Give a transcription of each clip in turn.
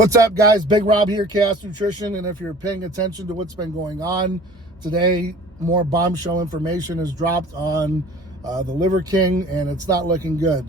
What's up, guys? Big Rob here, Chaos Nutrition, and if you're paying attention to what's been going on today, more bombshell information is dropped on the Liver King, and it's not looking good.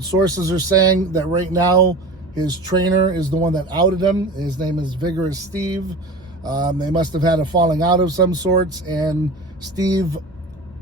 Sources are saying that right now his trainer is the one that outed him. His name is Vigorous Steve. They must have had a falling out of some sorts, and Steve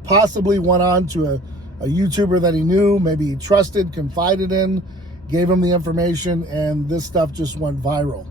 possibly went on to a YouTuber that he knew, maybe he trusted, confided in, gave him the information, and this stuff just went viral.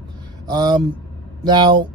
Now,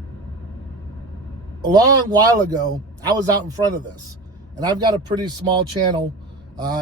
a long while ago, I was out in front of this, and I've got a pretty small channel.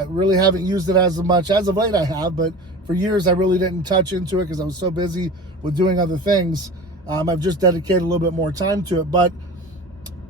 Really haven't used it as much. As of late, I have, but for years, I really didn't touch into it because I was so busy with doing other things. I've just dedicated a little bit more time to it, but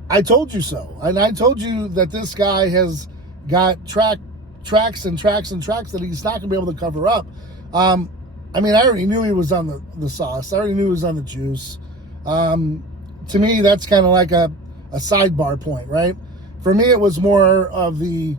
I told you so. And I told you that this guy has got tracks and tracks that he's not going to be able to cover up. I mean, I already knew he was on the sauce. I already knew he was on the juice. To me, that's kind of like a sidebar point, right? For me, it was more of the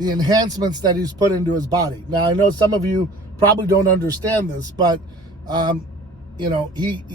enhancements that he's put into his body. Now, I know some of you probably don't understand this, but, you know,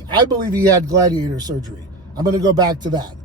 I believe he had gladiator surgery. I'm going to go back to that.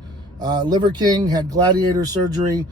Liver King had gladiator surgery.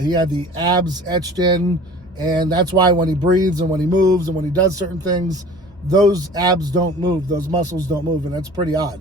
He had the abs etched in. And that's why when he breathes and when he moves and when he does certain things, those abs don't move, those muscles don't move, and that's pretty odd.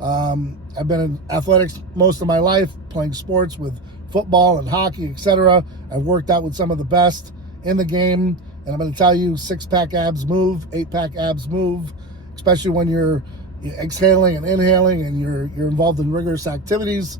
I've been in athletics most of my life, playing sports with football and hockey, etc. I've worked out with some of the best in the game, and I'm going to tell you, 6-pack abs move, 8-pack abs move, especially when you're exhaling and inhaling and you're involved in rigorous activities.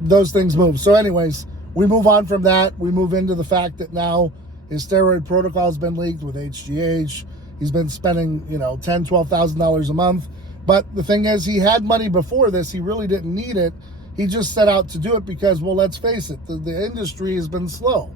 Those things move. So anyways, we move on from that. We move into the fact that now his steroid protocol has been leaked with HGH. He's been spending, $10,000, $12,000 a month. But the thing is, he had money before this. He really didn't need it. He just set out to do it because, well, let's face it, the industry has been slow.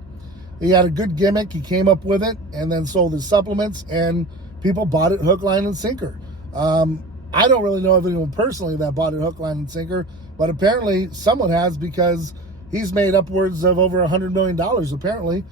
He had a good gimmick. He came up with it and then sold his supplements, and people bought it hook, line, and sinker. I don't really know of anyone personally that bought it hook, line, and sinker, but apparently someone has, because he's made upwards of over $100 million, apparently.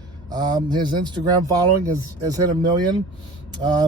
His Instagram following has hit 1 million.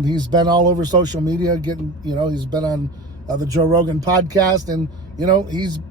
He's been all over social media getting, he's been on the Joe Rogan podcast, and,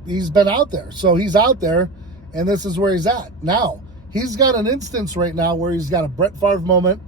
he's been out there. So he's out there, and this is where he's at. Now, he's got an instance right now where he's got a Brett Favre moment.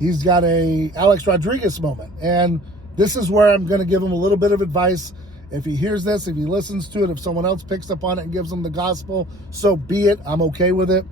He's got a Alex Rodriguez moment. And this is where I'm going to give him a little bit of advice. If he hears this, if he listens to it, if someone else picks up on it and gives him the gospel, so be it. I'm okay with it.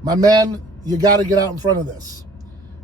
My man, you got to get out in front of this.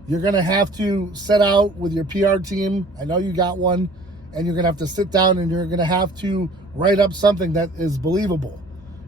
You're going to have to set out with your PR team. I know you got one. And you're going to have to sit down and you're going to have to write up something that is believable.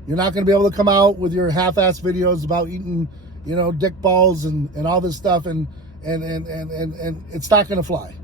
You're not going to be able to come out with your half-ass videos about eating, dick balls and all this stuff. And it's not going to fly.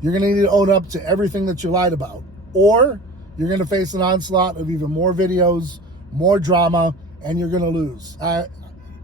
You're going to need to own up to everything that you lied about. Or you're going to face an onslaught of even more videos, more drama, and you're going to lose.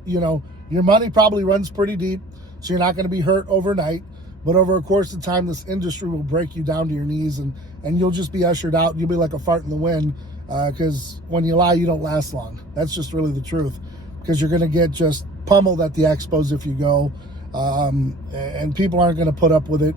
Your money probably runs pretty deep, so you're not going to be hurt overnight. But over a course of time, this industry will break you down to your knees, and you'll just be ushered out. You'll be like a fart in the wind, because when you lie, you don't last long. That's just really the truth, because you're going to get just pummeled at the expos if you go, and people aren't going to put up with it.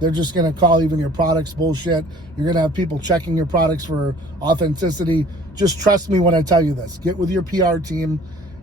They're just going to call even your products bullshit. You're going to have people checking your products for authenticity. Just trust me when I tell you this. Get with your PR team.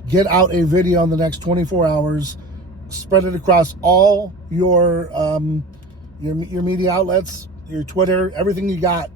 Get out a video in the next 24 hours. Spread it across all your media outlets, your Twitter, everything you got.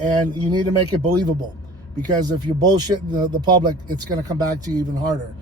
And you need to make it believable. Because if you bullshit the public, it's going to come back to you even harder.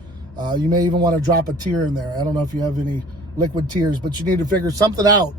You may even want to drop a tear in there. I don't know if you have any liquid tears, but you need to figure something out.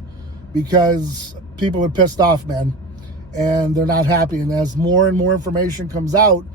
Because people are pissed off, man, and they're not happy. And as more and more information comes out,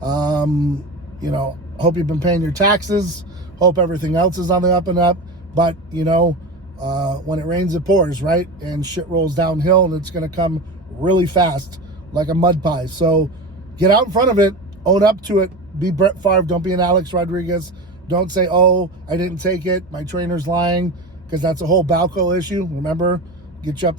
hope you've been paying your taxes, hope everything else is on the up and up. But, when it rains, it pours, right? And shit rolls downhill, and it's going to come really fast like a mud pie. So get out in front of it, own up to it, be Brett Favre, don't be an Alex Rodriguez. Don't say, oh, I didn't take it, my trainer's lying, because that's a whole Balco issue, remember? Get you up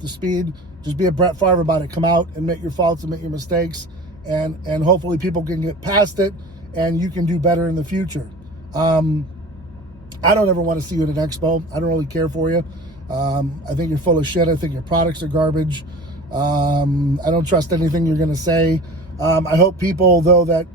to speed. Just be a Brett Favre about it. Come out, admit your faults, admit your mistakes, and hopefully people can get past it and you can do better in the future. I don't ever want to see you at an expo. I don't really care for you. I think you're full of shit. I think your products are garbage. I don't trust anything you're going to say. I hope people, though, that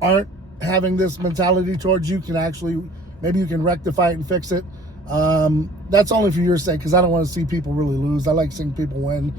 aren't having this mentality towards you can actually, maybe you can rectify it and fix it. That's only for your sake, because I don't want to see people really lose. I like seeing people win,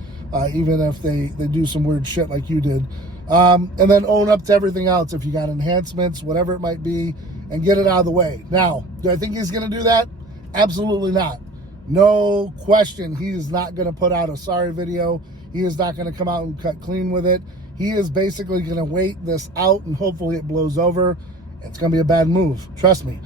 even if they do some weird shit like you did. And then own up to everything else. If you got enhancements, whatever it might be, and get it out of the way. Now, do I think he's going to do that? Absolutely not. No question. He is not going to put out a sorry video. He is not going to come out and cut clean with it. He is basically going to wait this out, and hopefully it blows over. It's going to be a bad move. Trust me.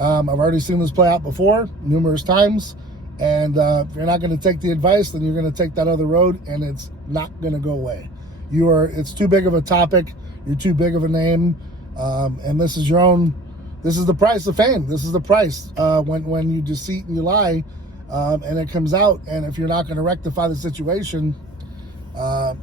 I've already seen this play out before, numerous times. And if you're not going to take the advice, then you're going to take that other road, and it's not going to go away. It's too big of a topic. You're too big of a name. And this is the price of fame. This is the price when you deceit and you lie, and it comes out. And if you're not going to rectify the situation,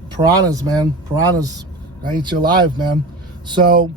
piranhas, man. Piranhas gonna eat you alive, man. So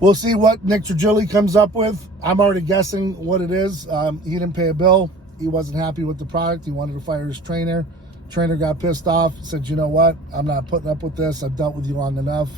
we'll see what Nick Trigili comes up with. I'm already guessing what it is. He didn't pay a bill. He wasn't happy with the product. He wanted to fire his trainer. Trainer got pissed off, said, you know what? I'm not putting up with this. I've dealt with you long enough.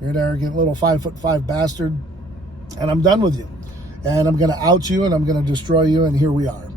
You're an arrogant little 5'5" bastard, and I'm done with you. And I'm going to out you, and I'm going to destroy you, and here we are.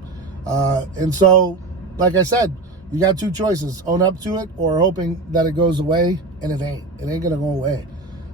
And so, like I said, you got two choices. Own up to it, or hoping that it goes away, and it ain't. It ain't going to go away.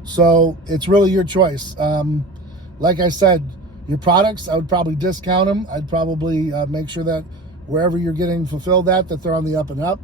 So it's really your choice. Like I said, your products, I would probably discount them. I'd probably make sure that wherever you're getting fulfilled that they're on the up and up.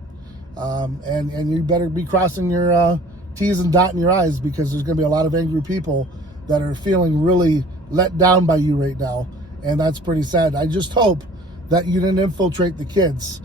And you better be crossing your T's and dotting your I's, because there's going to be a lot of angry people that are feeling really let down by you right now. And that's pretty sad. I just hope that you didn't infiltrate the kids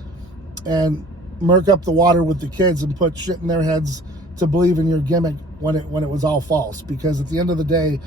and murk up the water with the kids and put shit in their heads to believe in your gimmick when it was all false. Because at the end of the day,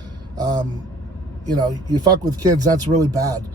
you fuck with kids, that's really bad.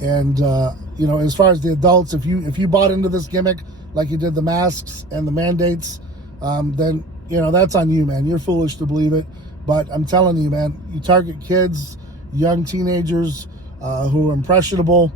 And as far as the adults, if you bought into this gimmick like you did the masks and the mandates, then that's on you, man. You're foolish to believe it. But I'm telling you, man, you target kids, young teenagers who are impressionable.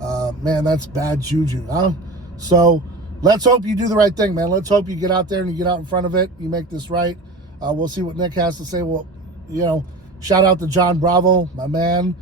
Man, that's bad juju, huh? So let's hope you do the right thing, man. Let's hope you get out there and you get out in front of it. You make this right. We'll see what Nick has to say. Well, shout out to John Bravo, my man.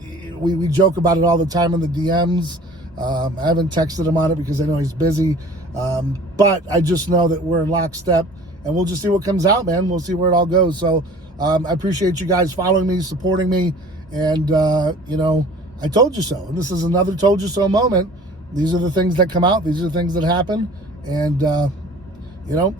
We joke about it all the time in the DMs. I haven't texted him on it because I know he's busy. But I just know that we're in lockstep, and we'll just see what comes out, man. We'll see where it all goes. So I appreciate you guys following me, supporting me, and I told you so. And this is another told you so moment. These are the things that come out. These are the things that happen, and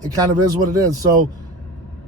it kind of is what it is. So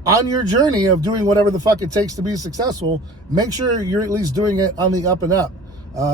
on your journey of doing whatever the fuck it takes to be successful, make sure you're at least doing it on the up and up,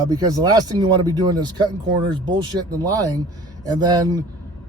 because the last thing you want to be doing is cutting corners, bullshitting, and lying, and then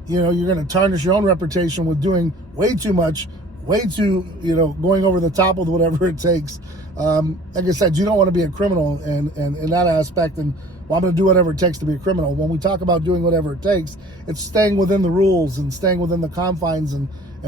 you're going to tarnish your own reputation with doing way too much, going over the top with whatever it takes. Like I said, you don't want to be a criminal in that aspect, and I'm going to do whatever it takes to be a criminal. When we talk about doing whatever it takes, it's staying within the rules and staying within the confines and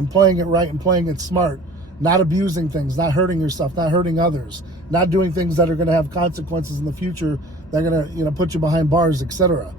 playing it right and playing it smart, not abusing things, not hurting yourself, not hurting others, not doing things that are going to have consequences in the future that are going to put you behind bars, etc.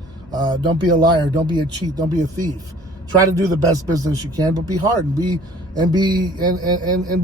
Don't be a liar, don't be a cheat, don't be a thief. Try to do the best business you can, but be hard and be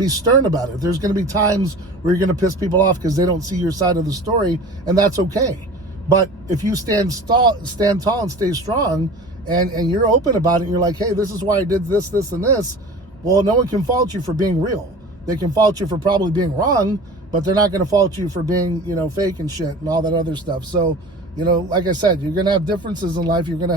stern about it. There's going to be times where you're going to piss people off because they don't see your side of the story, and that's okay. But if you stand tall and stay strong, and you're open about it, and you're like, hey, this is why I did this, and this, well, no one can fault you for being real. They can fault you for probably being wrong, but they're not going to fault you for being, fake and shit and all that other stuff. So, like I said, you're going to have differences in life. You're going to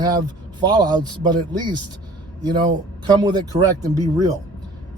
have fallouts, but at least, come with it correct and be real.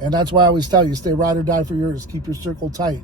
And that's why I always tell you, stay ride or die for yours. Keep your circle tight.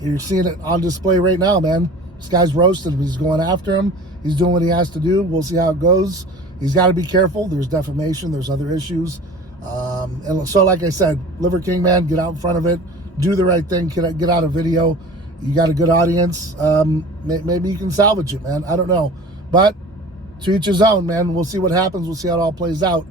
You're seeing it on display right now, man. This guy's roasting him. He's going after him. He's doing what he has to do. We'll see how it goes. He's got to be careful. There's defamation. There's other issues. And so, like I said, Liver King, man, get out in front of it. Do the right thing. Get out a video. You got a good audience. Maybe you can salvage it, man. I don't know. But to each his own, man. We'll see what happens. We'll see how it all plays out.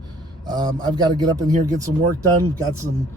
I've got to get up in here, get some work done. Got some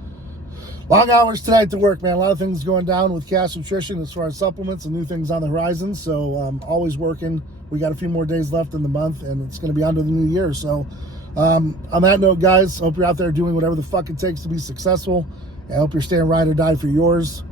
long hours tonight to work, man. A lot of things going down with Cash Nutrition as far as supplements and new things on the horizon. So always working. We got a few more days left in the month, and it's going to be on to the new year. So on that note, guys, hope you're out there doing whatever the fuck it takes to be successful. I hope you're staying ride or die for yours.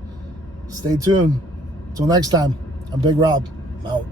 Stay tuned. Until next time, I'm Big Rob. I'm out.